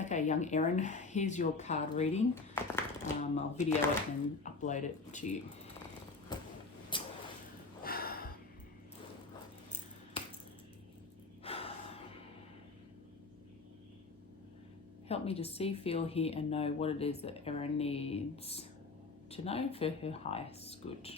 Okay, young Erin, here's your card reading. I'll video it and upload it to you. Help me to see, feel, hear and know what it is that Erin needs to know for her highest good.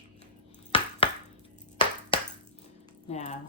Now,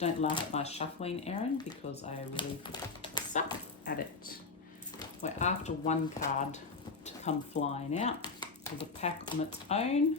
don't laugh at my shuffling, Erin, because I really suck at it. We're after one card to come flying out of the pack on its own.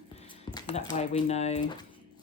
And that way we know,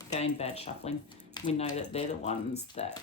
again, bad shuffling, we know that they're the ones that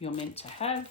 you're meant to have.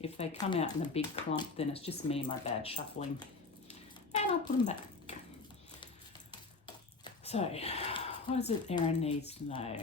If they come out in a big clump, then it's just me and my bad shuffling. And I'll put them back. So, what is it Erin needs to know?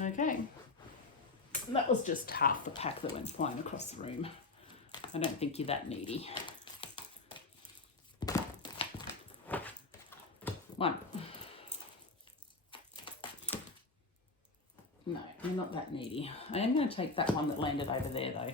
Okay. That was just half the pack that went flying across the room. I don't think you're that needy. 1. No, you're not that needy. I am going to take that one that landed over there though.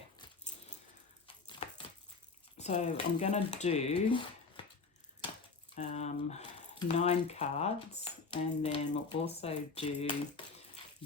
So I'm going to do 9 cards, and then we'll also do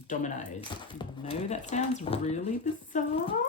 dominoes. I know that sounds really bizarre,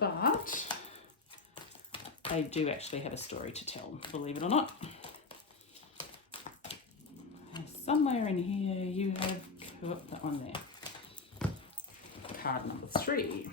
but they do actually have a story to tell, believe it or not. Somewhere in here you have got that one there. Card number 3.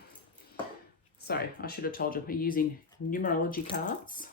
Sorry, I should have told you we're using numerology cards.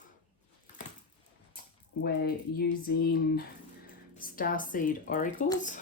We're using starseed oracles.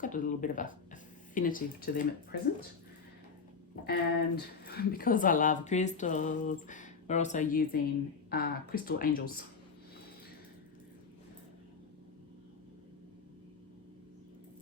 Got a little bit of a affinity to them at present. And because I love crystals, we're also using crystal angels.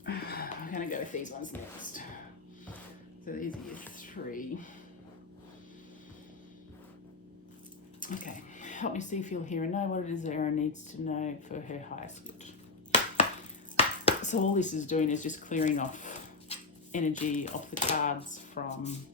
I'm going to go with these ones next. So these are your 3. Okay, help me see, feel, hear and know what it is that Erin needs to know for her highest good. So all this is doing is just clearing off energy off the cards from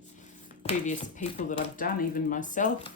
previous people that I've done, even myself,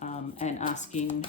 and asking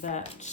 that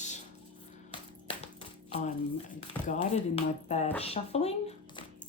I'm guided in my bad shuffling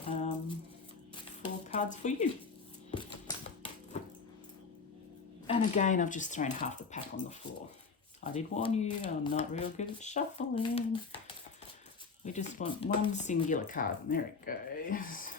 for cards for you. And again, I've just thrown half the pack on the floor. I did warn you, I'm not real good at shuffling. We just want one singular card. There it goes.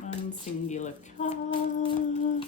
One singular card.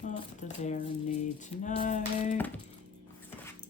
What does Erin need to know?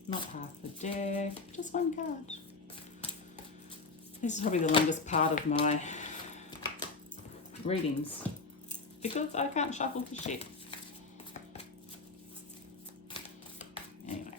Not half the deck, just one card. This is probably the longest part of my readings because I can't shuffle for shit. Anyway,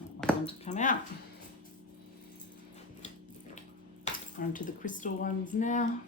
I want one to come out. On to the crystal ones now.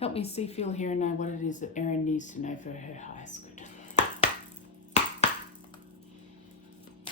Help me see, feel, hear and know what it is that Erin needs to know for her highest good.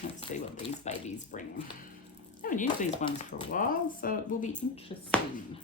Let's see what these babies bring. I haven't used these ones for a while, so it will be interesting.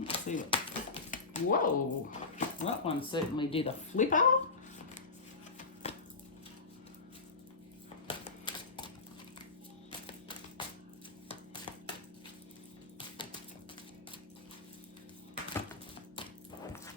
Let's see what... Whoa! That one certainly did a flipper.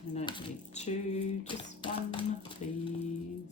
I don't need 2, just 1, please.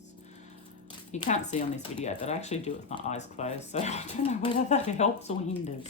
You can't see on this video, but I actually do it with my eyes closed, so I don't know whether that helps or hinders.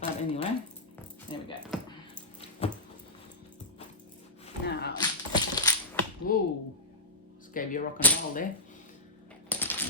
But anyway, there we go. Now, whoa, just gave you a rock and roll there.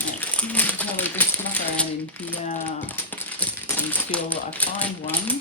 Right, probably just snuck around in here until I find one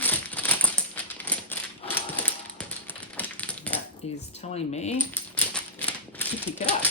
that is telling me to pick it up.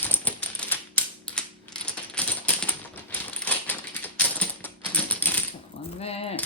That one there.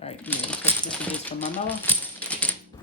Alright, this is from my mother,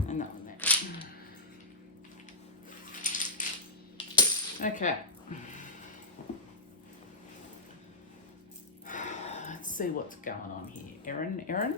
and that one there. Okay, see what's going on here. Erin?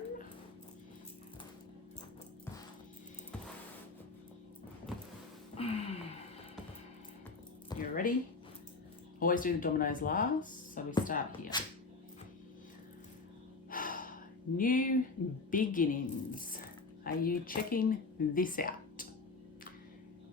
You ready? Always do the dominoes last, so we start here. New beginnings. Are you checking this out?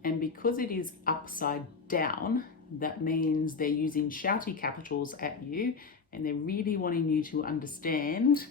And because it is upside down, that means they're using shouty capitals at you, and they're really wanting you to understand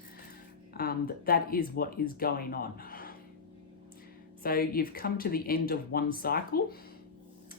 that is what is going on. So you've come to the end of one cycle.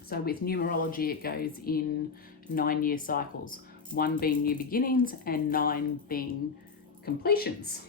So with numerology, it goes in 9-year cycles, 1 being new beginnings and 9 being completions,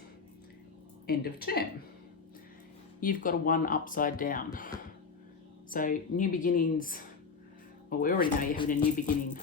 end of term. You've got a 1 upside down. So new beginnings, well, we already know you're having a new beginning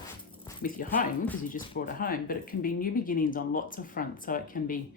with your home because you just brought a home, but it can be new beginnings on lots of fronts. So it can be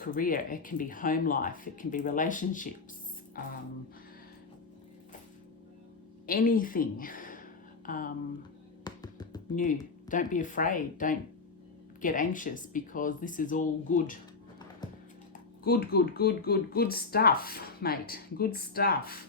career, it can be home life, it can be relationships, anything new. Don't be afraid. Don't get anxious, because this is all good. Good stuff, mate. Good stuff.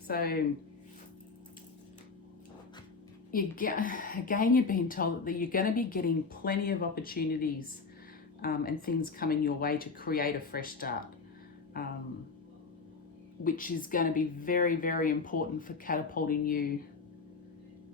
So you're being told that you're going to be getting plenty of opportunities and things coming your way to create a fresh start, which is going to be very, very important for catapulting you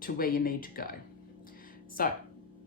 to where you need to go. So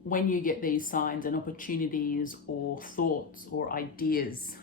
when you get these signs and opportunities or thoughts or ideas,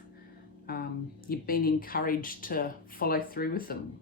you've been encouraged to follow through with them.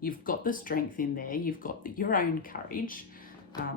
You've got the strength in there, you've got your own courage.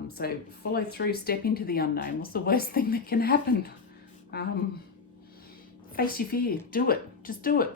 So follow through, step into the unknown. What's the worst thing that can happen? Face your fear, do it, just do it.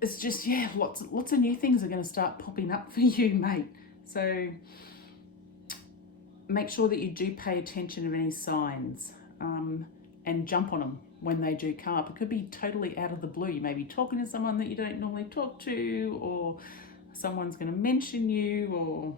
It's just, lots of new things are going to start popping up for you, mate. So make sure that you do pay attention to any signs and jump on them when they do come up. It could be totally out of the blue. You may be talking to someone that you don't normally talk to, or someone's going to mention you, or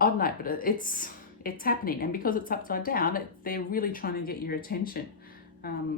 I don't know, but it's happening. And because it's upside down, they're really trying to get your attention.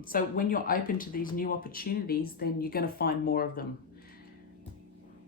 So when you're open to these new opportunities, then you're going to find more of them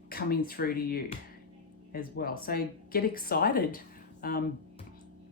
coming through to you as well. So get excited,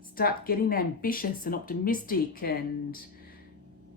start getting ambitious and optimistic, and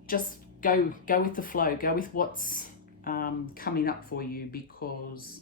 just go with the flow, go with what's coming up for you, because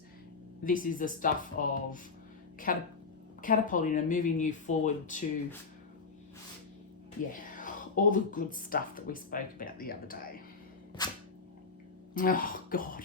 this is the stuff of catapulting and moving you forward to, all the good stuff that we spoke about the other day. Oh, God.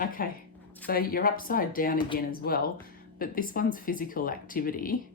Okay, so you're upside down again as well, but this one's physical activity.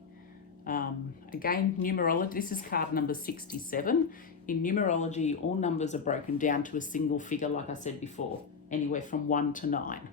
Again, numerology, this is card number 67. In numerology, all numbers are broken down to a single figure, like I said before, anywhere from 1 to 9.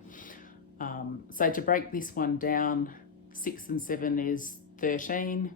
So to break this one down, 6 and 7 is 13.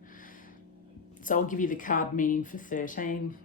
So I'll give you the card meaning for 13,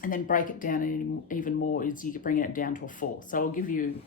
and then break it down even more is you bring it down to a 4. So I'll give you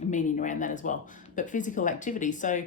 a meaning around that as well. But physical activity, so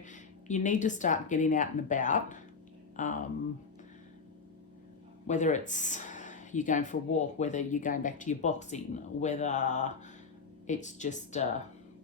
you need to start getting out and about, whether it's you're going for a walk, whether you're going back to your boxing, whether it's just a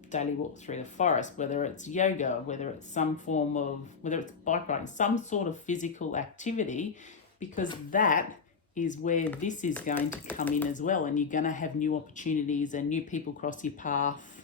daily walk through the forest, whether it's yoga, whether it's whether it's bike riding, some sort of physical activity, because that is where this is going to come in as well, and you're going to have new opportunities and new people cross your path.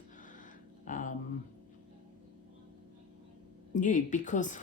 Because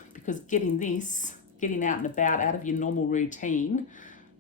getting out and about, out of your normal routine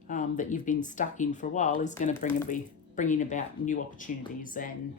that you've been stuck in for a while, is going to be bringing about new opportunities and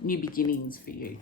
new beginnings for you.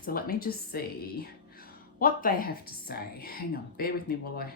So let me just see what they have to say. Hang on, bear with me while I...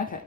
Okay,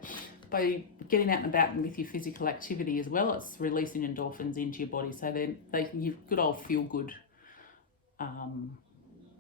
by getting out and about and with your physical activity as well, it's releasing endorphins into your body. So then you've good old feel-good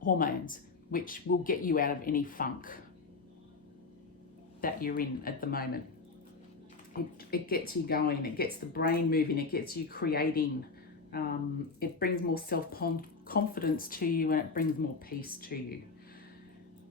hormones, which will get you out of any funk that you're in at the moment. It gets you going, it gets the brain moving, it gets you creating It brings more self-confidence to you, and it brings more peace to you.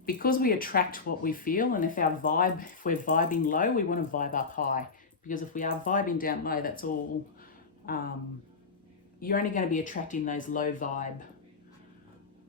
Because we attract what we feel, and if we're vibing low, we want to vibe up high. Because if we are vibing down low, that's all, you're only going to be attracting those low vibe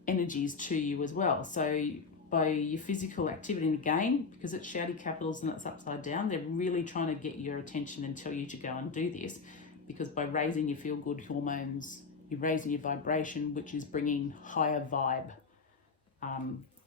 energies to you as well. So by your physical activity, and again, because it's shouty capitals and it's upside down, they're really trying to get your attention and tell you to go and do this, because by raising your feel-good hormones, you're raising your vibration, which is bringing higher vibe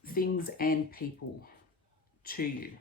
things and people to you.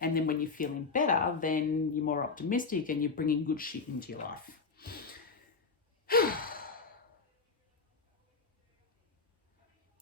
And then when you're feeling better, then you're more optimistic and you're bringing good shit into your life.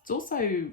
It's also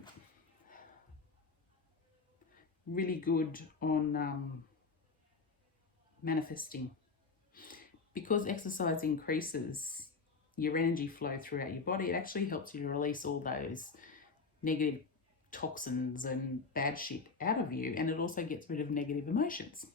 really good on manifesting, because exercise increases your energy flow throughout your body. It actually helps you to release all those negative toxins and bad shit out of you, and it also gets rid of negative emotions.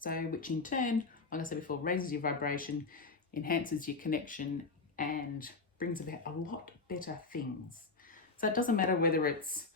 So, which in turn, like I said before, raises your vibration, enhances your connection, and brings about a lot better things. So it doesn't matter whether it's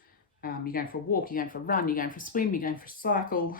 you're going for a walk, you're going for a run, you're going for a swim, you're going for a cycle,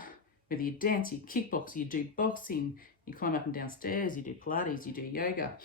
whether you dance, you kickbox, you do boxing, you climb up and down stairs, you do Pilates, you do yoga,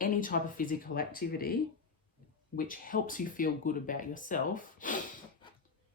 any type of physical activity which helps you feel good about yourself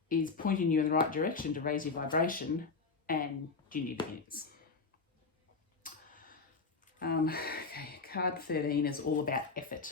is pointing you in the right direction to raise your vibration and do new beginnings. Okay, card 13 is all about effort.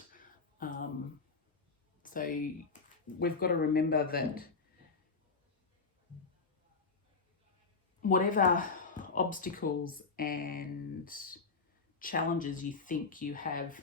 So we've got to remember that whatever obstacles and challenges you think you have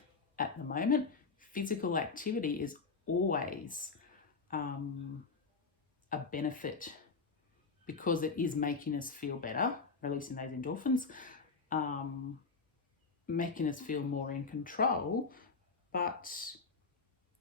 at the moment, physical activity is always a benefit, because it is making us feel better, releasing those endorphins, making us feel more in control, but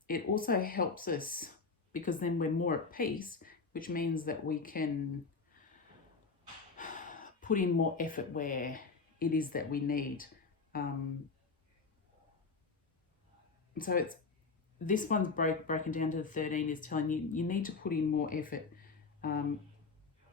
it also helps us because then we're more at peace, which means that we can put in more effort where it is that we need. So it's this one's broken down to 13 is telling you you need to put in more effort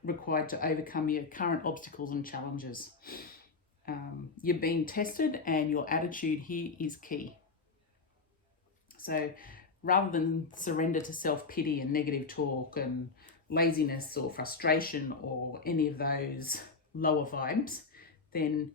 required to overcome your current obstacles and challenges. You're being tested, and your attitude here is key. So rather than surrender to self-pity and negative talk and laziness or frustration or any of those lower vibes, then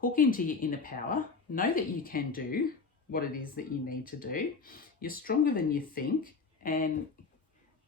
hook into your inner power. Know that you can do what it is that you need to do. You're stronger than you think, and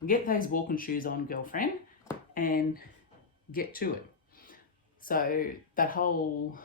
get those walking shoes on, girlfriend, and get to it. So that whole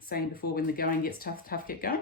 saying before, when the going gets tough, get going.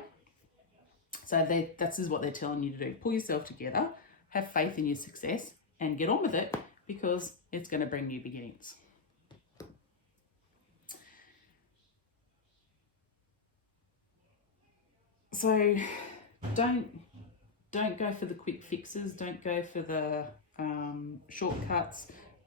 So this is what they're telling you to do. Pull yourself together, have faith in your success, and get on with it, because it's going to bring new beginnings. So don't go for the quick fixes. Don't go for the shortcuts.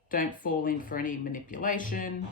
Don't fall in for any manipulation.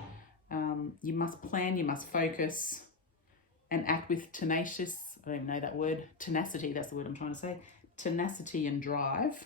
You must plan, you must focus, and act with tenacious, I don't even know that word, tenacity, that's the word I'm trying to say, tenacity and drive.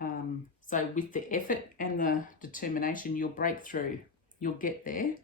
So with the effort and the determination, you'll break through, you'll get there.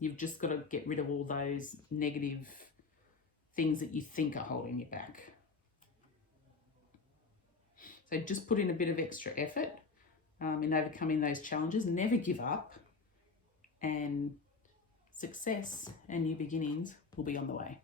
You've just got to get rid of all those negative things that you think are holding you back. So just put in a bit of extra effort in overcoming those challenges. Never give up, and success and new beginnings will be on the way.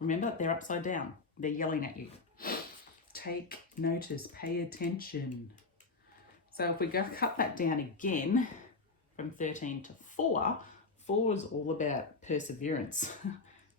Remember, they're upside down. They're yelling at you. Take notice, pay attention. So if we cut that down again from 13 to 4, 4 is all about perseverance,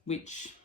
which,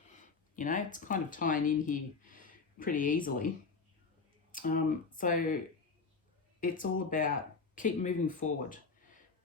it's kind of tying in here pretty easily. So it's all about keep moving forward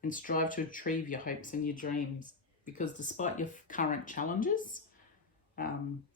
and strive to achieve your hopes and your dreams, because despite your current challenges,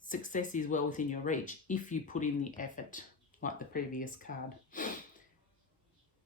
success is well within your reach if you put in the effort, like the previous card.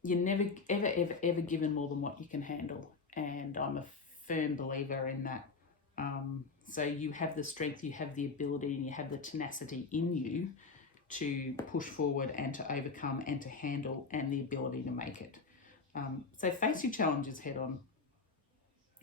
You're never, ever, ever, ever given more than what you can handle, and I'm a firm believer in that. So you have the strength, you have the ability, and you have the tenacity in you to push forward and to overcome and to handle, and the ability to make it. So face your challenges head on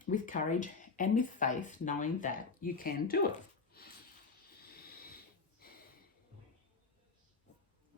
with courage and with faith, knowing that you can do it.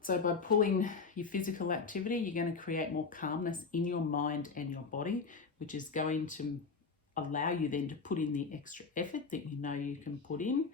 So by pulling your physical activity, you're going to create more calmness in your mind and your body, which is going to allow you then to put in the extra effort that you know you can put in,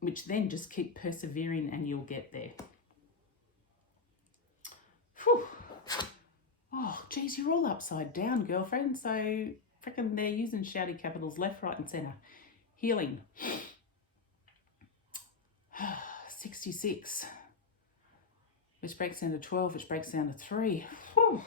which then just keep persevering and you'll get there. Whew. Oh, geez, you're all upside down, girlfriend. So freaking they're using shouty capitals left, right and centre. Healing. 66, which breaks down to 12, which breaks down to 3. Whew.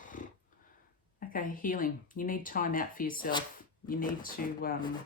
Okay, healing. You need time out for yourself. You need to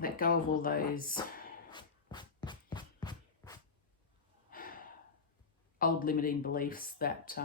let go of all those old limiting beliefs that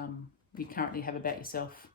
you currently have about yourself,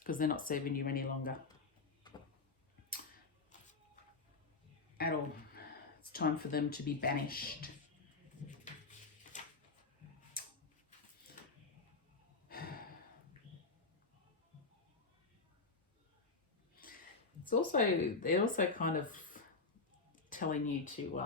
because they're not serving you any longer at all. It's time for them to be banished. They're also kind of telling you to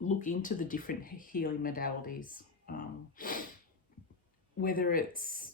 look into the different healing modalities, whether it's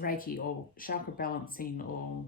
Reiki or chakra balancing, or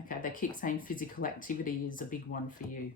okay, they keep saying physical activity is a big one for you.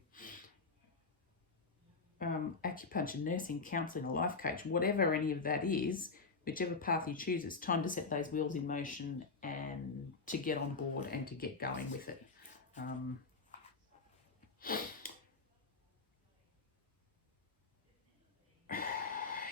Acupuncture, nursing, counselling, a life coach, whatever any of that is, whichever path you choose, it's time to set those wheels in motion and to get on board and to get going with it.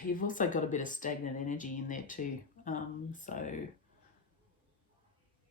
You've also got a bit of stagnant energy in there too. So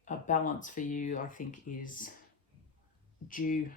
a balance for you, I think, is due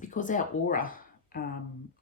because our aura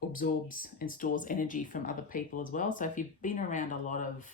absorbs and stores energy from other people as well. So if you've been around a lot of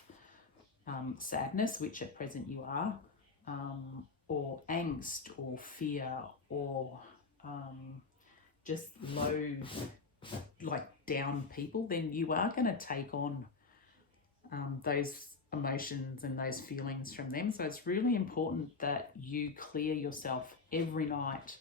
sadness, which at present you are, or angst or fear or just low, like down people, then you are going to take on those emotions and those feelings from them. So it's really important that you clear yourself every night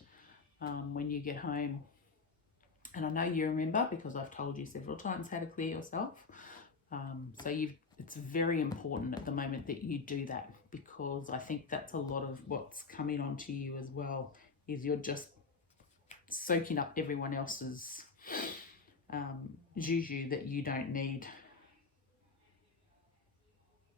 when you get home. And I know you remember, because I've told you several times how to clear yourself. So it's very important at the moment that you do that, because I think that's a lot of what's coming onto you as well, is you're just soaking up everyone else's juju that you don't need.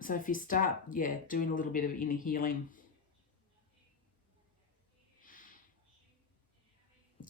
So if you start, doing a little bit of inner healing,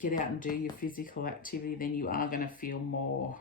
get out and do your physical activity, then you are going to feel more,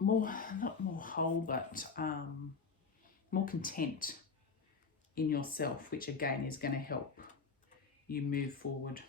not more whole, but more content in yourself, which again is going to help you move forward.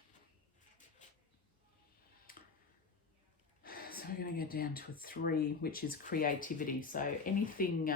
So we're going to go down to a 3, which is creativity. So anything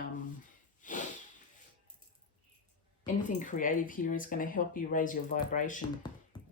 creative here is going to help you raise your vibration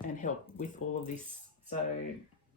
and help with all of this. So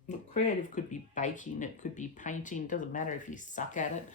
look, creative could be baking, it could be painting, doesn't matter if you suck at it.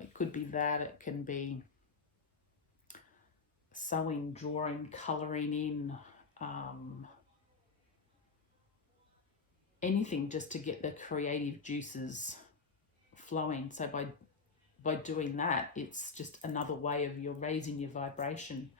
It could be that, it can be sewing, drawing, colouring in, anything just to get the creative juices flowing. So by doing that, it's just another way of you're raising your vibration,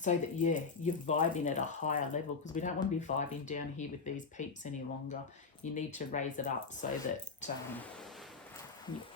so that you're vibing at a higher level, because we don't want to be vibing down here with these peeps any longer. You need to raise it up so that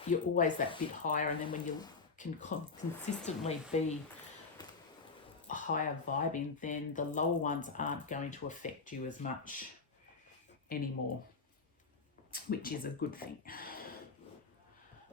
you're always that bit higher, and then when you can consistently be higher vibing, then the lower ones aren't going to affect you as much anymore, which is a good thing.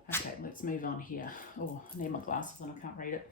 Okay, let's move on here. Oh, I need my glasses and I can't read it.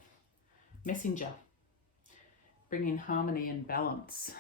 Messenger. Bring in harmony and balance.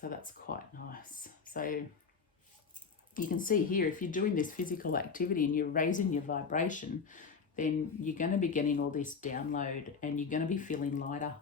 So that's quite nice. So you can see here, if you're doing this physical activity and you're raising your vibration, then you're going to be getting all this download and you're going to be feeling lighter,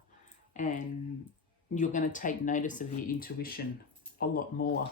and you're going to take notice of your intuition a lot more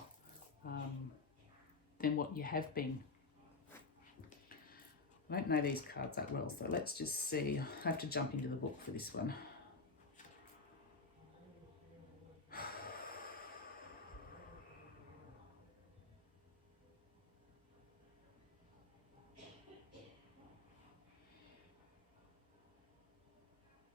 than what you have been. I don't know these cards that well, so let's just see. I have to jump into the book for this one.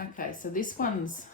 Okay, so this one's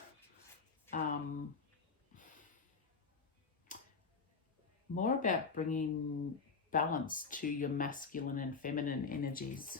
more about bringing balance to your masculine and feminine energies.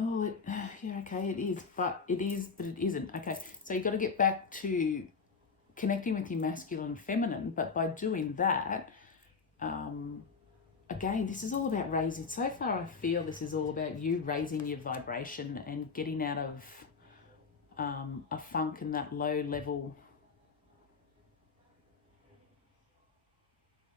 Oh, yeah, okay, it is, but it isn't. Okay, so you've got to get back to connecting with your masculine and feminine, but by doing that, again, this is all about raising. So far, I feel this is all about you raising your vibration and getting out of a funk and that low level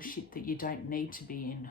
shit that you don't need to be in.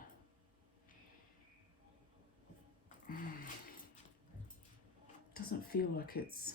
Doesn't feel like it's...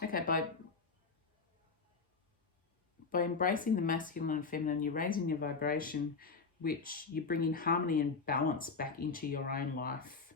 Okay, by embracing the masculine and feminine, you're raising your vibration, which you're bringing harmony and balance back into your own life.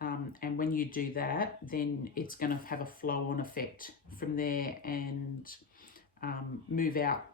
And when you do that, then it's going to have a flow-on effect from there and move out.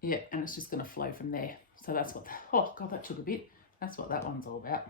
Yeah, and it's just going to flow from there. So that's what... Oh, God, that took a bit. That's what that one's all about.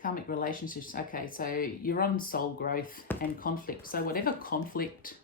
Karmic relationships. Okay, so you're on soul growth and conflict. So whatever conflict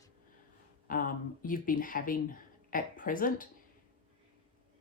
you've been having at present,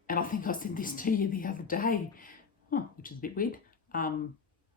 and I think I said this to you the other day, which is a bit weird,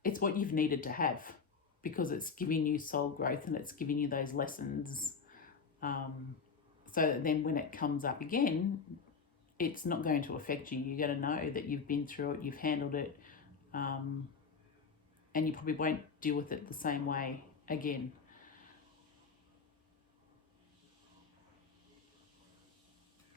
it's what you've needed to have, because it's giving you soul growth and it's giving you those lessons, so that then when it comes up again, it's not going to affect you. You're going to know that you've been through it, you've handled it, and you probably won't deal with it the same way again.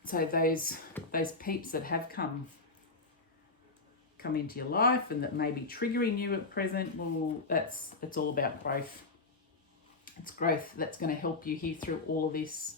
So those peeps that have come into your life and that may be triggering you at present, well, it's all about growth. It's growth that's going to help you hear through all of this.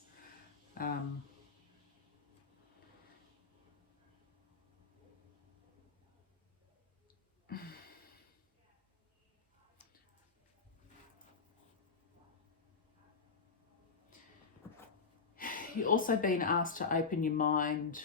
You're also being asked to open your mind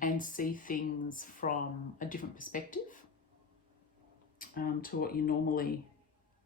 and see things from a different perspective to what you normally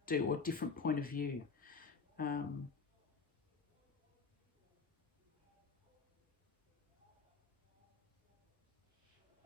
do, or a different point of view.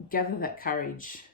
Gather that courage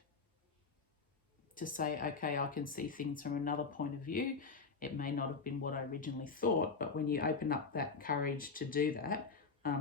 to say, okay, I can see things from another point of view. It may not have been what I originally thought, but when you open up that courage to do that,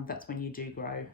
that's when you do grow.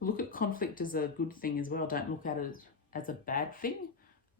Look at conflict as a good thing as well. Don't look at it as a bad thing,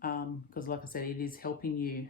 because like I said, it is helping you,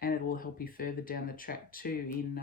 and it will help you further down the track too in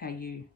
how you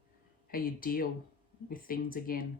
deal with things again.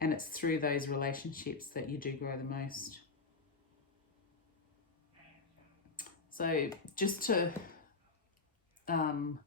And it's through those relationships that you do grow the most. So just to not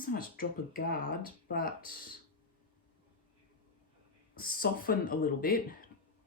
so much drop a guard, but soften a little bit,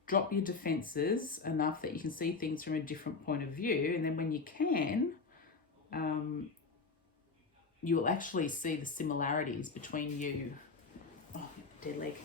drop your defenses enough that you can see things from a different point of view, and then when you can, you will actually see the similarities between you, dead leg,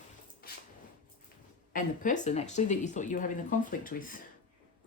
and the person actually that you thought you were having the conflict with.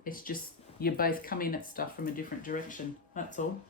It's just you both come in at stuff from a different direction. That's all.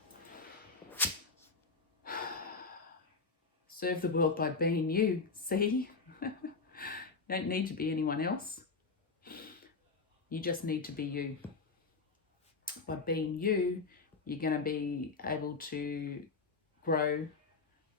Serve the world by being you. See? You don't need to be anyone else. You just need to be you. By being you, you're going to be able to grow.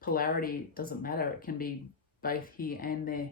Polarity doesn't matter. It can be both here and there.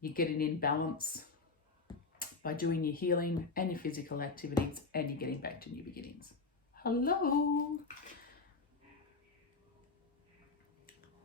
You're getting in balance by doing your healing and your physical activities, and you're getting back to new beginnings. Hello.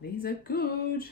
These are good.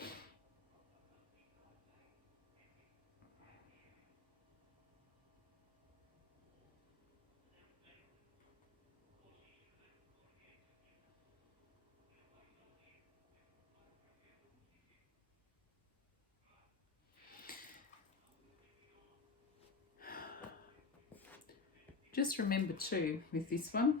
Just remember too, with this one,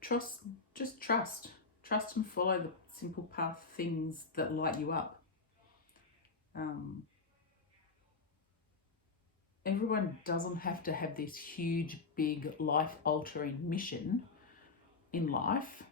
trust and follow the simple path things that light you up. Everyone doesn't have to have this huge, big, life-altering mission in life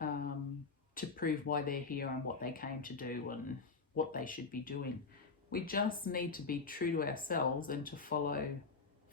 to prove why they're here and what they came to do and what they should be doing. We just need to be true to ourselves and to follow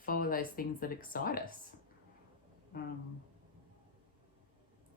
those things that excite us. And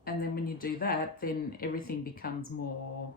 then when you do that, then everything becomes more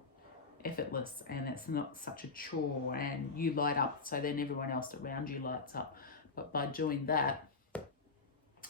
effortless and it's not such a chore, and you light up, so then everyone else around you lights up. But by doing that,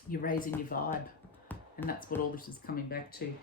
you're raising your vibe, and that's what all this is coming back to.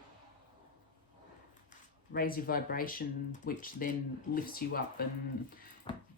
Raise your vibration, which then lifts you up, and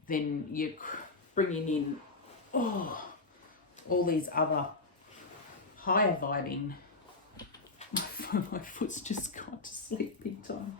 then you're bringing in all these other higher vibing. My foot's just gone to sleep big time.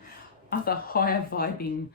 Other higher vibing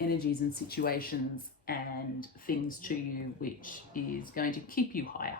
energies and situations and things to you, which is going to keep you higher.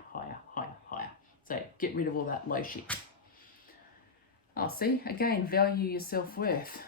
So get rid of all that low shit. Oh, see, again, value your self-worth.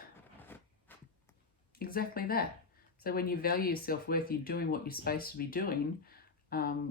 Exactly that. So when you value your self-worth, you're doing what you're supposed to be doing,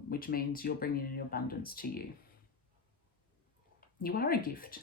which means you're bringing in abundance to you. You are a gift.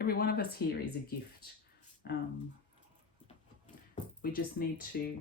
Every one of us here is a gift. We just need to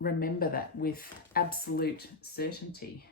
remember that with absolute certainty.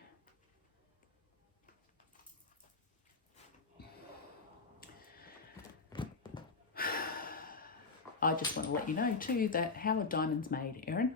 I just want to let you know too that how are diamonds made, Erin?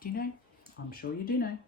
Do you know? I'm sure you do know.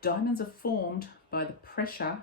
Diamonds are formed by the pressure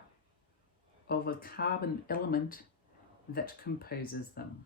of a carbon element that composes them.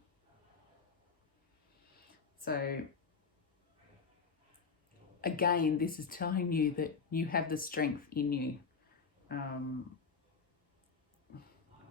So again, this is telling you that you have the strength in you.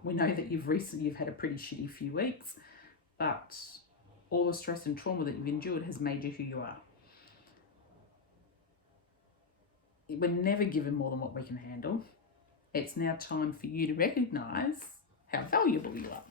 We know that you've had a pretty shitty few weeks, but all the stress and trauma that you've endured has made you who you are. We're never given more than what we can handle. It's now time for you to recognise how valuable you are.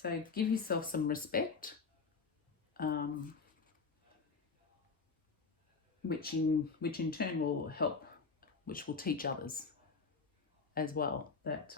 So give yourself some respect, which in turn will help, which will teach others as well that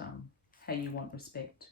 how you want respect.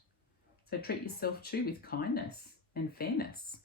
So treat yourself too with kindness and fairness,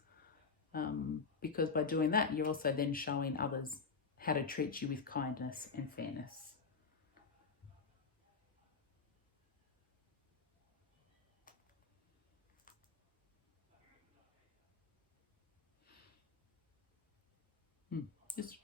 because by doing that, you're also then showing others how to treat you with kindness and fairness.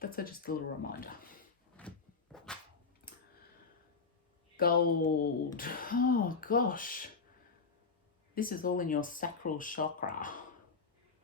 That's just a little reminder. Gold. Oh gosh. This is all in your sacral chakra.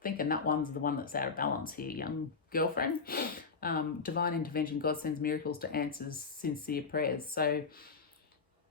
Thinking that one's the one that's out of balance here, young girlfriend. Divine intervention. God sends miracles to answers sincere prayers. So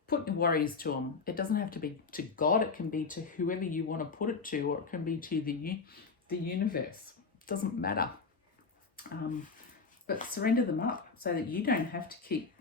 put your worries to them. It doesn't have to be to God. It can be to whoever you want to put it to, or it can be to the universe. It doesn't matter. But surrender them up so that you don't have to keep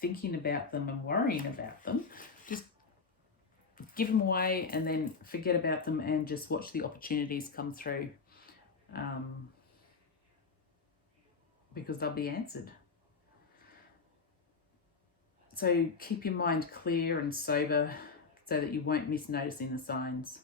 thinking about them and worrying about them. Just give them away and then forget about them and just watch the opportunities come through, because they'll be answered. So keep your mind clear and sober so that you won't miss noticing the signs.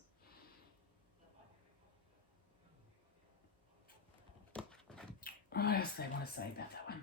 What else do they want to say about that one?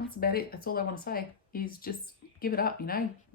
That's about it. That's all I want to say is just give it up,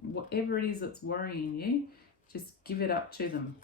whatever it is that's worrying you, just give it up to them.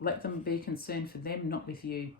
Let them be concerned for them, not with you.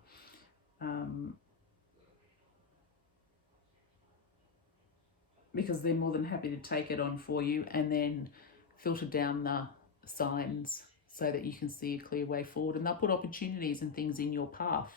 Because they're more than happy to take it on for you and then filter down the signs so that you can see a clear way forward. And they'll put opportunities and things in your path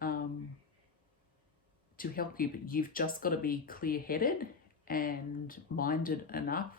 to help you, but you've just got to be clear-headed and minded enough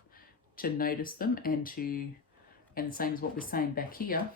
to notice them and the same as what we're saying back here,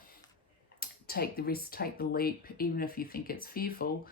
take the risk, take the leap. Even if you think it's fearful,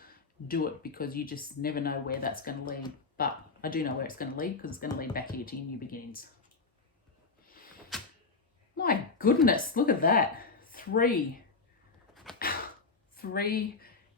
do it, because you just never know where that's going to lead. But I do know where it's going to lead, because it's going to lead back here to your new beginnings. My goodness, look at that. Three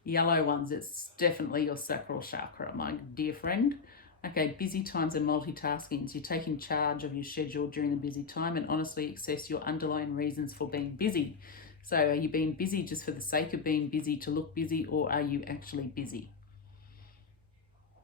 yellow ones. It's definitely your sacral chakra, my dear friend. Okay, busy times and multitasking. So you're taking charge of your schedule during the busy time and honestly assess your underlying reasons for being busy. So are you being busy just for the sake of being busy to look busy, or are you actually busy?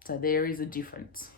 So there is a difference.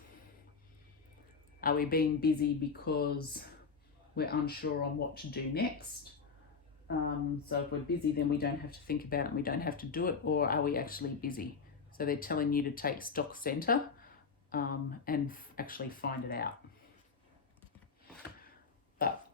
Are we being busy because we're unsure on what to do next? So if we're busy, then we don't have to think about it and we don't have to do it, or are we actually busy? So they're telling you to take stock center and actually find it out. But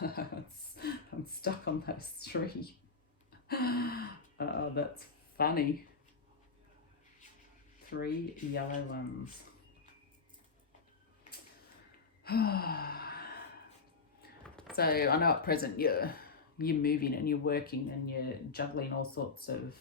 I'm stuck on those three. Oh, that's funny. 3 yellow ones. So I know at present you're moving and you're working and you're juggling all sorts of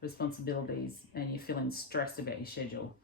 responsibilities and you're feeling stressed about your schedule.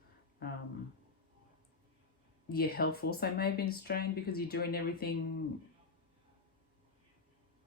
Your health also may have been strained because you're doing everything.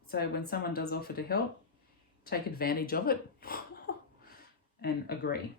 So when someone does offer to help, take advantage of it and agree.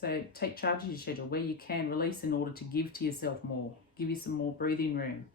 So take charge of your schedule where you can, release in order to give to yourself more, give you some more breathing room.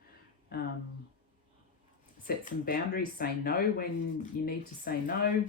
Set some boundaries, say no when you need to say no.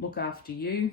Look after you.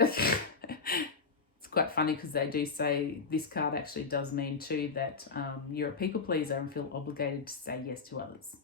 It's quite funny because they do say this card actually does mean too that you're a people pleaser and feel obligated to say yes to others.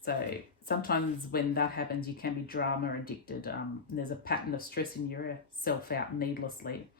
So sometimes when that happens, you can be drama addicted. There's a pattern of stressing yourself out needlessly.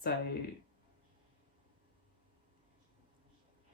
So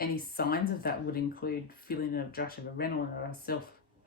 any signs of that would include feeling a rush of adrenaline or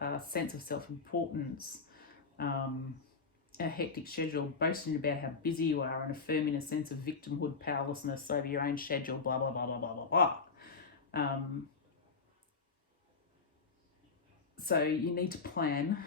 a sense of self-importance, a hectic schedule, boasting about how busy you are and affirming a sense of victimhood, powerlessness over your own schedule, blah, blah, blah, blah, blah, blah, blah. So you need to plan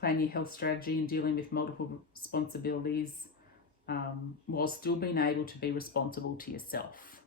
your health strategy and dealing with multiple responsibilities while still being able to be responsible to yourself.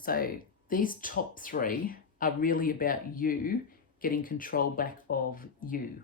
So these top 3 are really about you getting control back of you.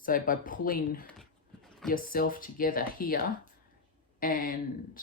So by pulling yourself together here and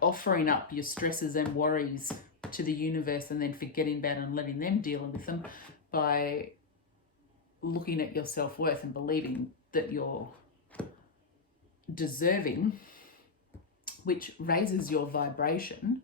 offering up your stresses and worries to the universe and then forgetting about it and letting them deal with them, by looking at your self-worth and believing that you're deserving, which raises your vibration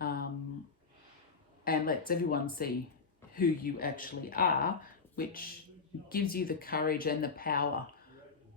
and lets everyone see who you actually are, which gives you the courage and the power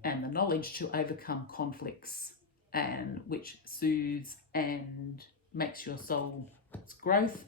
and the knowledge to overcome conflicts, and which soothes and makes your soul's growth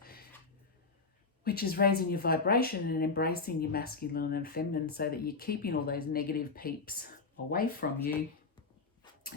which is raising your vibration and embracing your masculine and feminine so that you're keeping all those negative peeps away from you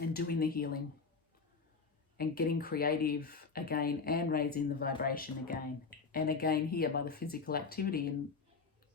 and doing the healing and getting creative again and raising the vibration again. And again here by the physical activity and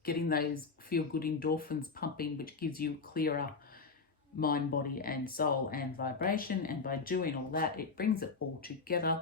getting those feel-good endorphins pumping, which gives you clearer mind, body and soul and vibration. And by doing all that, it brings it all together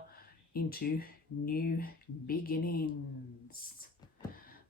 into new beginnings.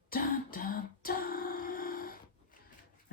Dun, dun, dun.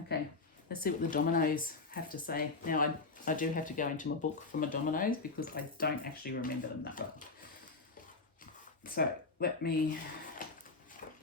Okay, let's see what the dominoes have to say. Now, I do have to go into my book for my dominoes because I don't actually remember them that well. So let me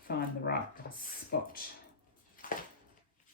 find the right spot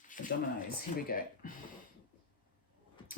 for dominoes. Here we go.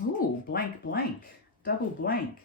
Ooh, blank, blank, double blank.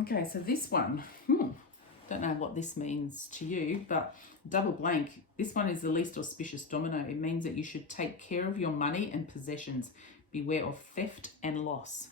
Okay, so this one, don't know what this means to you, but double blank, this one is the least auspicious domino. It means that you should take care of your money and possessions. Beware of theft and loss.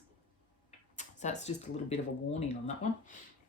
So that's just a little bit of a warning on that one.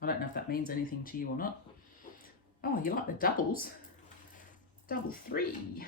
I don't know if that means anything to you or not. Oh, you like the doubles. Double three.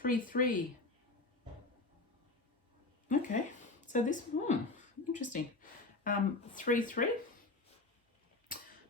3, 3. Okay, so this, interesting. 3, 3.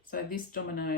So this domino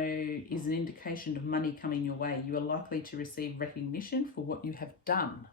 is an indication of money coming your way. You are likely to receive recognition for what you have done.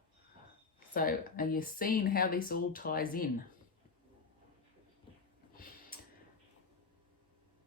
So are you seeing how this all ties in?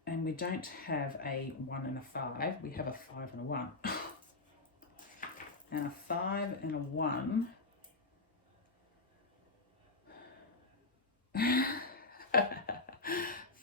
And we don't have a 1 and a 5. We have a 5 and a 1. And a 5 and a 1.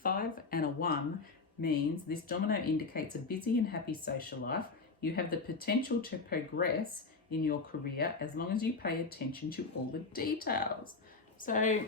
Five and a 1 means this domino indicates a busy and happy social life. You have the potential to progress in your career as long as you pay attention to all the details. So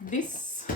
this,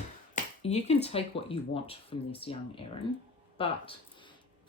you can take what you want from this, young Erin, but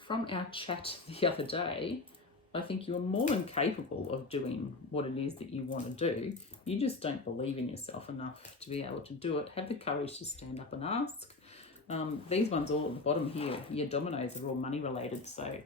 from our chat the other day, I think you're more than capable of doing what it is that you want to do. You just don't believe in yourself enough to be able to do it. Have the courage to stand up and ask. These ones all at the bottom here, your dominoes are all money related. So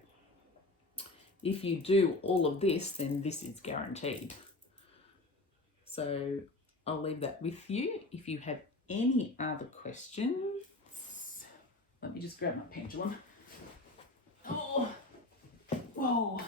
if you do all of this, then this is guaranteed. So I'll leave that with you. If you have any other questions, let me just grab my pendulum. Oh, whoa.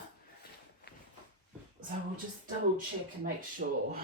So we'll just double check and make sure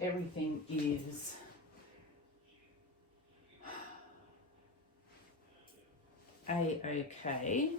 everything is A-okay.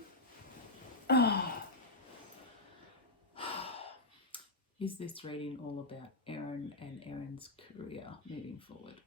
Is this reading all about Erin and Erin's career moving forward?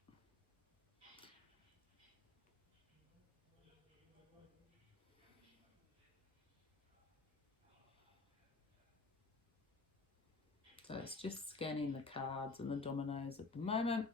So it's just scanning the cards and the dominoes at the moment.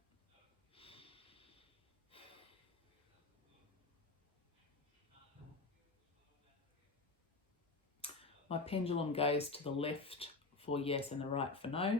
My pendulum goes to the left for yes and the right for no.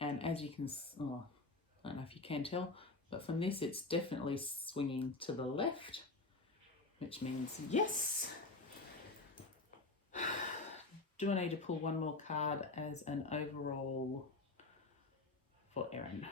And as you can, I don't know if you can tell, but from this it's definitely swinging to the left, which means yes. Do I need to pull one more card as an overall for Erin?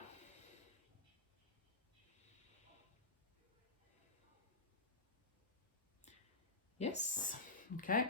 Yes. Okay.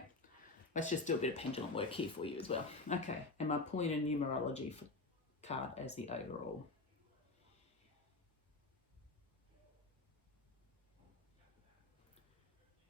Let's just do a bit of pendulum work here for you as well. Okay. Am I pulling a numerology card as the overall?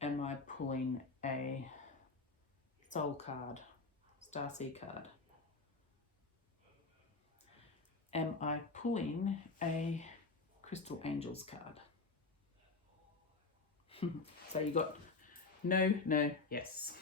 Am I pulling a soul card, starseed card? Am I pulling a crystal angels card? So you got no, no, yes.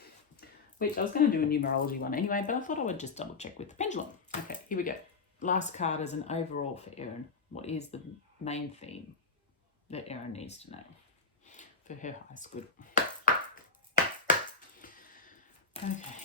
Which I was going to do a numerology one anyway, but I thought I would just double check with the pendulum. Okay, here we go. Last card is an overall for Erin. What is the main theme that Erin needs to know for her highest good? Okay.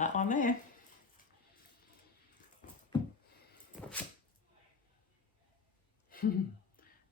That one there.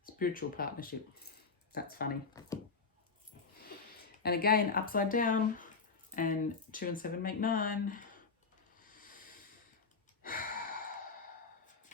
Spiritual partnership. That's funny. And again, upside down, and 2 and 7 make 9.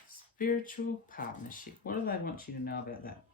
Spiritual partnership. What do they want you to know about that?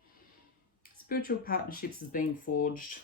Spiritual partnerships is being forged.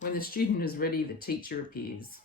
When the student is ready, the teacher appears.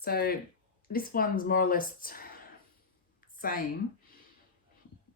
So this one's more or less saying,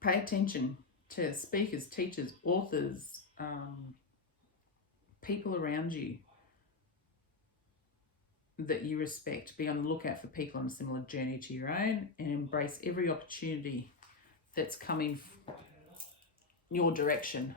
pay attention to speakers, teachers, authors, people around you that you respect. Be on the lookout for people on a similar journey to your own, and embrace every opportunity that's coming your direction,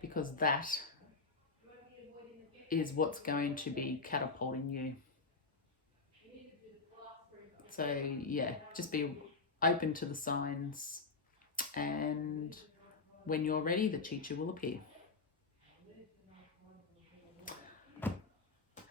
because that is what's going to be catapulting you. So yeah, just be open to the signs, and when you're ready, the teacher will appear.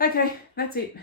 Okay, that's it.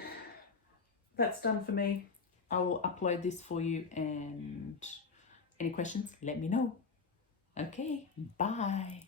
That's done for me. I will upload this for you, and any questions, let me know. Okay, bye.